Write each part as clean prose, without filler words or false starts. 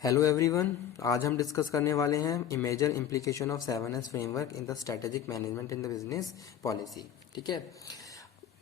Hello everyone. आज हम discuss करने वाले हैं major implication of 7S framework in the strategic management in the business policy. ठीक है।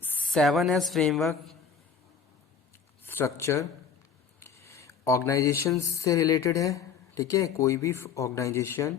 7S फ्रेमवर्क स्ट्रक्चर ऑर्गेनाइजेशन से रिलेटेड है। ठीक है। कोई भी ऑर्गेनाइजेशन,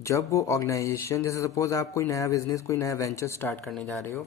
जब वो ऑर्गेनाइजेशन, जैसे सपोज आप कोई नया बिजनेस, कोई नया वेंचर स्टार्ट करने जा रहे हो,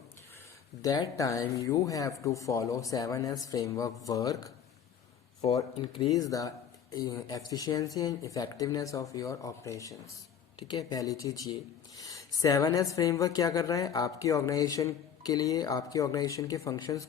that time you have to follow 7S framework work for increase the efficiency and effectiveness of your operations. ठीक है। पहली चीज ये 7S फ्रेमवर्क क्या कर रहा है आपकी ऑर्गेनाइजेशन के लिए, आपकी ऑर्गेनाइजेशन के फंक्शंस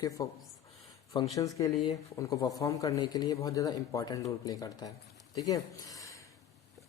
के लिए, उनको परफॉर्म करने के लिए बहुत ज़्यादा इंपॉर्टेंट रोल प्ले करता है। ठीक है।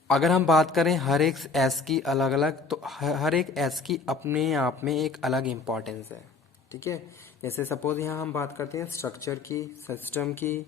अगर हम बात करें हर एक एस की अलग अलग, तो हर एक एस की अपने आप में एक अलग इम्पॉर्टेंस है। ठीक है। जैसे सपोज यहाँ हम बात करते हैं स्ट्रक्चर की, सिस्टम की,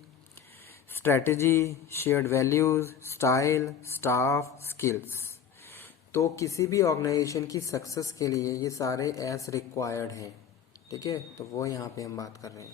strategy, shared values, style, staff, skills. तो किसी भी ऑर्गेनाइजेशन की सक्सेस के लिए ये सारे एस रिक्वायर्ड हैं। ठीक है। तो वो यहाँ पे हम बात कर रहे हैं।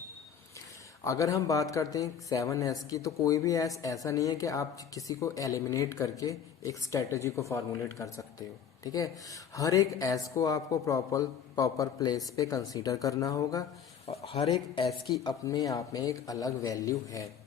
अगर हम बात करते हैं 7S की, तो कोई भी एस ऐसा नहीं है कि आप किसी को एलिमिनेट करके एक स्ट्रेटजी को फॉर्मुलेट कर सकते हो। ठीक है। हर एक एस को आपको प्रॉपर प्लेस पे कंसीडर करना होगा, और हर एक एस की अपने आप में एक अलग वैल्यू है।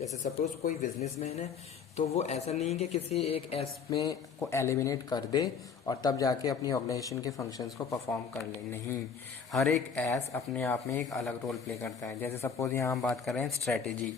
जैसे सपोज कोई बिजनेसमैन है, तो वो ऐसा नहीं है कि किसी एक एस में को एलिमिनेट कर दे और तब जाके अपनी ऑर्गेनाइजेशन के फंक्शंस को परफॉर्म कर ले। नहीं, हर एक एस अपने आप में एक अलग रोल प्ले करता है। जैसे सपोज यहाँ हम बात कर रहे हैं स्ट्रेटेजी,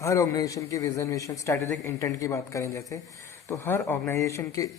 हर ऑर्गेनाइजेशन की विजन मिशन, स्ट्रेटेजिक इंटेंट की बात करें जैसे, तो हर ऑर्गेनाइजेशन के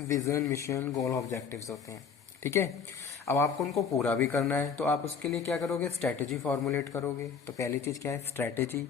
विजन मिशन गोल ऑब्जेक्टिव्स होते हैं। ठीक है। अब आपको उनको पूरा भी करना है, तो आप उसके लिए क्या करोगे, स्ट्रेटेजी फॉर्मुलेट करोगे। तो पहली चीज क्या है, strategy.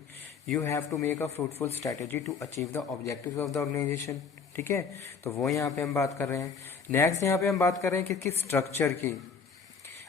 You have to make a fruitful strategy to achieve the objectives of the organisation. ठीक है। तो वो यहाँ पे हम बात कर रहे हैं। नेक्स्ट यहाँ पे हम बात कर रहे हैं किसकी, स्ट्रक्चर की।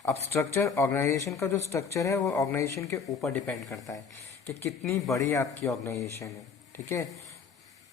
अब स्ट्रक्चर, ऑर्गेनाइजेशन का जो स्ट्रक्चर है वो ऑर्गेनाइजेशन के ऊपर डिपेंड करता है कि कितनी बड़ी आपकी ऑर्गेनाइजेशन है। ठीक है।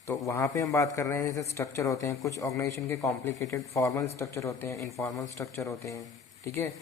तो वहाँ पे हम बात कर रहे हैं, जैसे स्ट्रक्चर होते हैं कुछ ऑर्गेनाइजेशन के, कॉम्प्लिकेटेड फॉर्मल स्ट्रक्चर होते हैं, इनफॉर्मल स्ट्रक्चर होते हैं। ठीक है।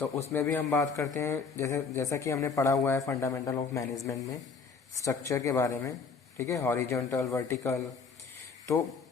तो उसमें भी हम बात करते हैं, जैसा कि हमने पढ़ा हुआ है फंडामेंटल ऑफ मैनेजमेंट में स्ट्रक्चर के बारे में। ठीक है। Horizontal, vertical. तो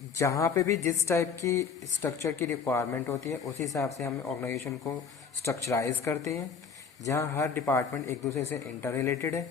जहाँ पे भी जिस टाइप की स्ट्रक्चर की रिक्वायरमेंट होती है, उस हिसाब से हम ऑर्गेनाइजेशन को स्ट्रक्चराइज करते हैं, जहाँ हर डिपार्टमेंट एक दूसरे से इंटर रिलेटेड है,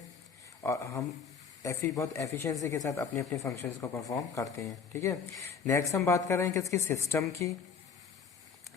और हम बहुत एफिशिएंसी के साथ अपने अपने फंक्शंस को परफॉर्म करते हैं। ठीक है। नेक्स्ट हम बात कर रहे हैं किसकी, सिस्टम की।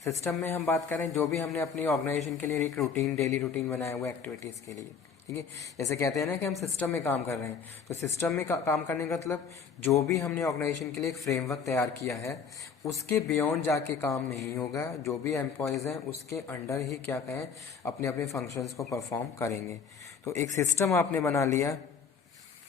सिस्टम में हम बात करें जो भी हमने अपनी ऑर्गेनाइजेशन के लिए एक रूटीन, डेली रूटीन बनाया हुआ एक्टिविटीज़ के लिए। ठीक है। जैसे कहते हैं ना कि हम सिस्टम में काम कर रहे हैं, तो सिस्टम में काम करने का मतलब जो भी हमने ऑर्गेनाइजेशन के लिए एक फ्रेमवर्क तैयार किया है, उसके बियॉन्ड जाके काम नहीं होगा। जो भी एम्प्लॉयज़ हैं उसके अंडर ही क्या कहें, अपने अपने फंक्शंस को परफॉर्म करेंगे। तो एक सिस्टम आपने बना लिया।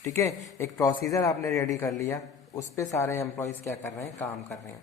ठीक है। एक प्रोसीजर आपने रेडी कर लिया, उस पर सारे एम्प्लॉयज़ क्या कर रहे हैं, काम कर रहे हैं।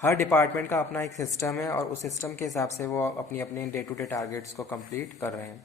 हर डिपार्टमेंट का अपना एक सिस्टम है, और उस सिस्टम के हिसाब से वो अपनी अपनी डे टू डे टारगेट्स को कंप्लीट कर रहे हैं।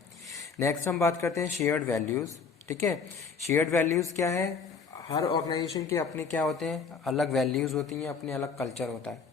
नेक्स्ट हम बात करते हैं शेयर्ड वैल्यूज़। ठीक है। शेयर्ड वैल्यूज़ क्या है, हर ऑर्गेनाइजेशन के अपने क्या होते हैं, अलग वैल्यूज़ होती हैं, अपने अलग कल्चर होता है।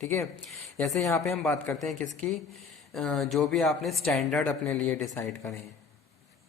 ठीक है। जैसे यहाँ पे हम बात करते हैं किसकी, जो भी आपने स्टैंडर्ड अपने लिए डिसाइड करें हैं,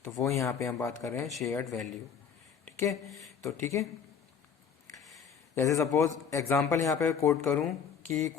तो वो यहाँ पे हम बात कर रहे हैं शेयर्ड वैल्यू। ठीक है। तो ठीक है, जैसे सपोज एग्जांपल यहाँ पे कोट करूँ कि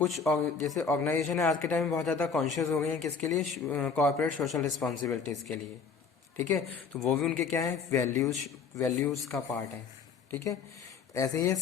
जैसे ऑर्गेनाइजेशन है आज के टाइम में बहुत ज़्यादा कॉन्शियस हो गए हैं किसके लिए, कॉर्पोरेट सोशल रिस्पॉन्सिबिलिटीज़ के लिए। ठीक है। तो वो भी उनके क्या है, वैल्यूज़ का पार्ट है। ठीक है। ऐसे ही है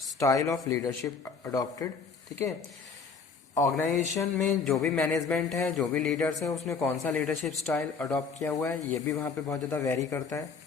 स्टाइल ऑफ लीडरशिप अडॉप्टेड। ठीक है। ऑर्गेनाइजेशन में जो भी मैनेजमेंट है, जो भी लीडर्स है, उसने कौन सा लीडरशिप स्टाइल अडॉप्ट किया हुआ है, ये भी वहाँ पे बहुत ज़्यादा वेरी करता है।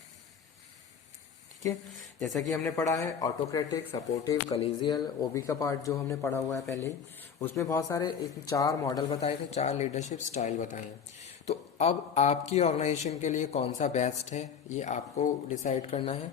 ठीक है। जैसा कि हमने पढ़ा है ऑटोक्रेटिक, सपोर्टिव, कलीजियल, ओबी का पार्ट जो हमने पढ़ा हुआ है पहले ही, उसमें बहुत सारे एक 4 मॉडल बताए थे, 4 लीडरशिप स्टाइल बताए हैं। तो अब आपकी ऑर्गेनाइजेशन के लिए कौन सा बेस्ट है, ये आपको डिसाइड करना है।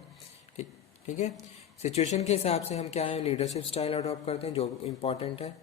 ठीक ठीक है। सिचुएशन के हिसाब से हम क्या है, लीडरशिप स्टाइल अडॉप्ट करते हैं जो इम्पोर्टेंट है।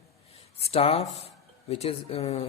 Staff which is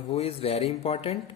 who is very important.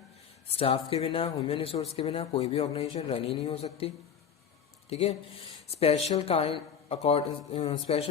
Staff के बिना, ह्यूमन रिसोर्स के बिना कोई भी ऑर्गेनाइजेशन रन ही नहीं हो सकती। ठीक है। Special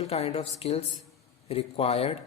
kind of skills required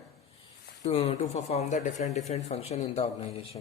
to perform the different different function in the organisation.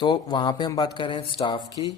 तो वहाँ पे हम बात कर रहे हैं स्टाफ की,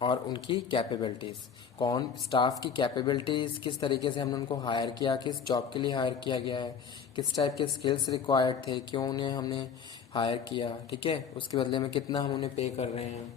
और उनकी कैपेबिलिटीज़, कौन स्टाफ की कैपेबिलिटीज़, किस तरीके से हमने उनको हायर किया, किस जॉब के लिए हायर किया गया है, किस टाइप के स्किल्स रिक्वायर्ड थे, क्यों उन्हें हमने हायर किया, ठीक है, उसके बदले में कितना हम उन्हें पे कर रहे हैं,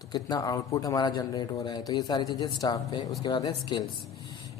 तो कितना आउटपुट हमारा जनरेट हो रहा है, तो ये सारी चीज़ें स्टाफ पे। उसके बाद है skills,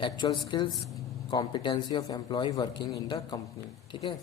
actual skills, competency of employ working in the company, ठीक है,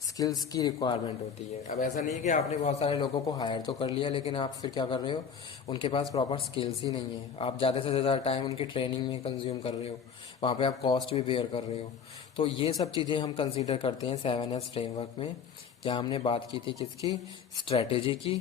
स्किल्स की रिक्वायरमेंट होती है। अब ऐसा नहीं है कि आपने बहुत सारे लोगों को हायर तो कर लिया लेकिन आप फिर क्या कर रहे हो, उनके पास प्रॉपर स्किल्स ही नहीं है, आप ज़्यादा से ज़्यादा टाइम उनकी ट्रेनिंग में कंज्यूम कर रहे हो, वहाँ पे आप कॉस्ट भी बेयर कर रहे हो। तो ये सब चीज़ें हम कंसीडर करते हैं 7S फ्रेमवर्क में, जहाँ हमने बात की थी किसकी, स्ट्रैटेजी की,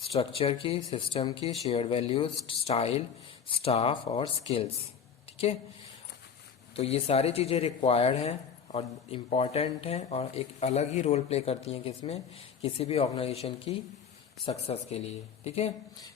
स्ट्रक्चर की, सिस्टम की, शेयर्ड वैल्यूज, स्टाइल, स्टाफ और स्किल्स, ठीक है। तो ये सारी चीज़ें रिक्वायर्ड हैं और इम्पॉर्टेंट हैं और एक अलग ही रोल प्ले करती हैं किसमें, किसी भी ऑर्गेनाइजेशन की सक्सेस के लिए, ठीक है।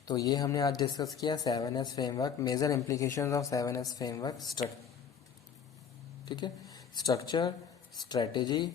तो ये हमने आज डिस्कस किया 7S framework, major implications of 7S framework, ठीक है, structure, strategy,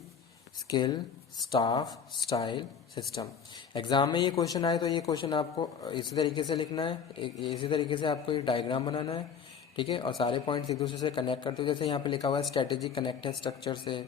skill, staff, style, system. Exam में ये क्वेश्चन आए तो ये क्वेश्चन आपको इसी तरीके से लिखना है, इसी तरीके से आपको ये डायग्राम बनाना है, ठीक है, और सारे पॉइंट्स एक दूसरे से कनेक्ट करते हो, जैसे यहाँ पे लिखा हुआ है स्ट्रेटेजी कनेक्ट है स्ट्रक्चर से,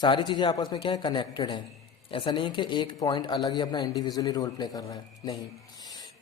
सारी चीज़ें आपस में क्या है, कनेक्टेड है। ऐसा नहीं है कि एक पॉइंट अलग ही अपना इंडिविजुअली रोल प्ले कर रहा है, नहीं,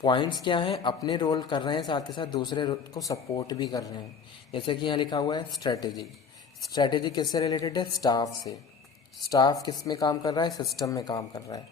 पॉइंट्स क्या है, अपने रोल कर रहे हैं, साथ ही साथ दूसरे को सपोर्ट भी कर रहे हैं। जैसे कि यहाँ लिखा हुआ है स्ट्रेटेजी, स्ट्रेटेजी किससे रिलेटेड है, स्टाफ से, स्टाफ किस में काम कर रहा है, सिस्टम में काम कर रहा है,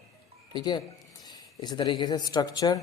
ठीक है। इसी तरीके से स्ट्रक्चर,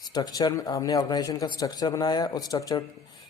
स्ट्रक्चर में हमने ऑर्गेनाइजेशन का स्ट्रक्चर बनाया, उस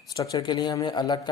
स्ट्रक्चर के लिए हमें अलग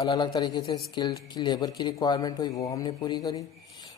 अलग तरीके से स्किल की लेबर की रिक्वायरमेंट हुई, वो हमने पूरी करी।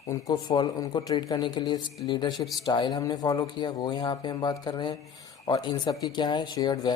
उनको ट्रीट करने के लिए लीडरशिप स्टाइल हमने फॉलो किया, वो यहाँ पे हम बात कर रहे हैं। और इन सब की क्या है,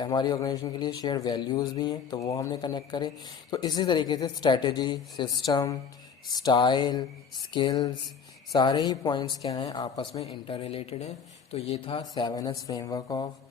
हमारी ऑर्गेनाइजेशन के लिए शेयर्ड वैल्यूज़ भी हैं, तो वो हमने कनेक्ट करे। तो इसी तरीके से स्ट्रैटेजी, सिस्टम, स्टाइल, स्किल्स, सारे ही पॉइंट्स क्या हैं, आपस में इंटर रिलेटेड हैं। तो ये था 7S framework of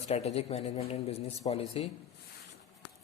strategic management and business policy,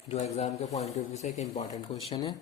जो एग्ज़ाम के पॉइंट ऑफ व्यू से एक इम्पॉर्टेंट क्वेश्चन है।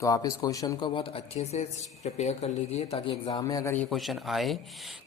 तो आप इस क्वेश्चन को बहुत अच्छे से प्रिपेयर कर लीजिए, ताकि एग्ज़ाम में अगर ये क्वेश्चन आए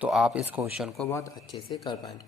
तो आप इस क्वेश्चन को बहुत अच्छे से कर पाएँ,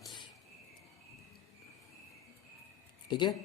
ठीक है।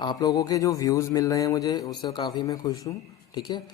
आप लोगों के जो व्यूज़ मिल रहे हैं मुझे, उससे काफ़ी मैं खुश हूँ, ठीक है।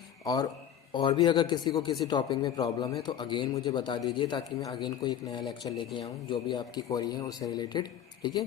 और भी अगर किसी को किसी टॉपिक में प्रॉब्लम है तो अगेन मुझे बता दीजिए, ताकि मैं अगेन कोई एक नया लेक्चर लेके आऊँ जो भी आपकी क्वेरी है उससे रिलेटेड, ठीक है।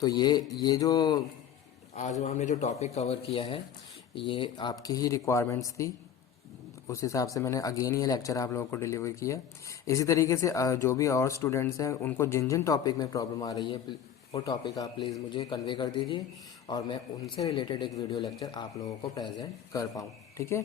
तो ये जो आज हमने जो टॉपिक कवर किया है, ये आपकी ही रिक्वायरमेंट्स थी, उस हिसाब से मैंने अगेन ये लेक्चर आप लोगों को डिलीवर किया। इसी तरीके से जो भी और स्टूडेंट्स हैं उनको जिन जिन टॉपिक में प्रॉब्लम आ रही है, वो टॉपिक आप प्लीज़ मुझे कन्वे कर दीजिए और मैं उनसे रिलेटेड एक वीडियो लेक्चर आप लोगों को प्रेजेंट कर पाऊँ, ठीक है।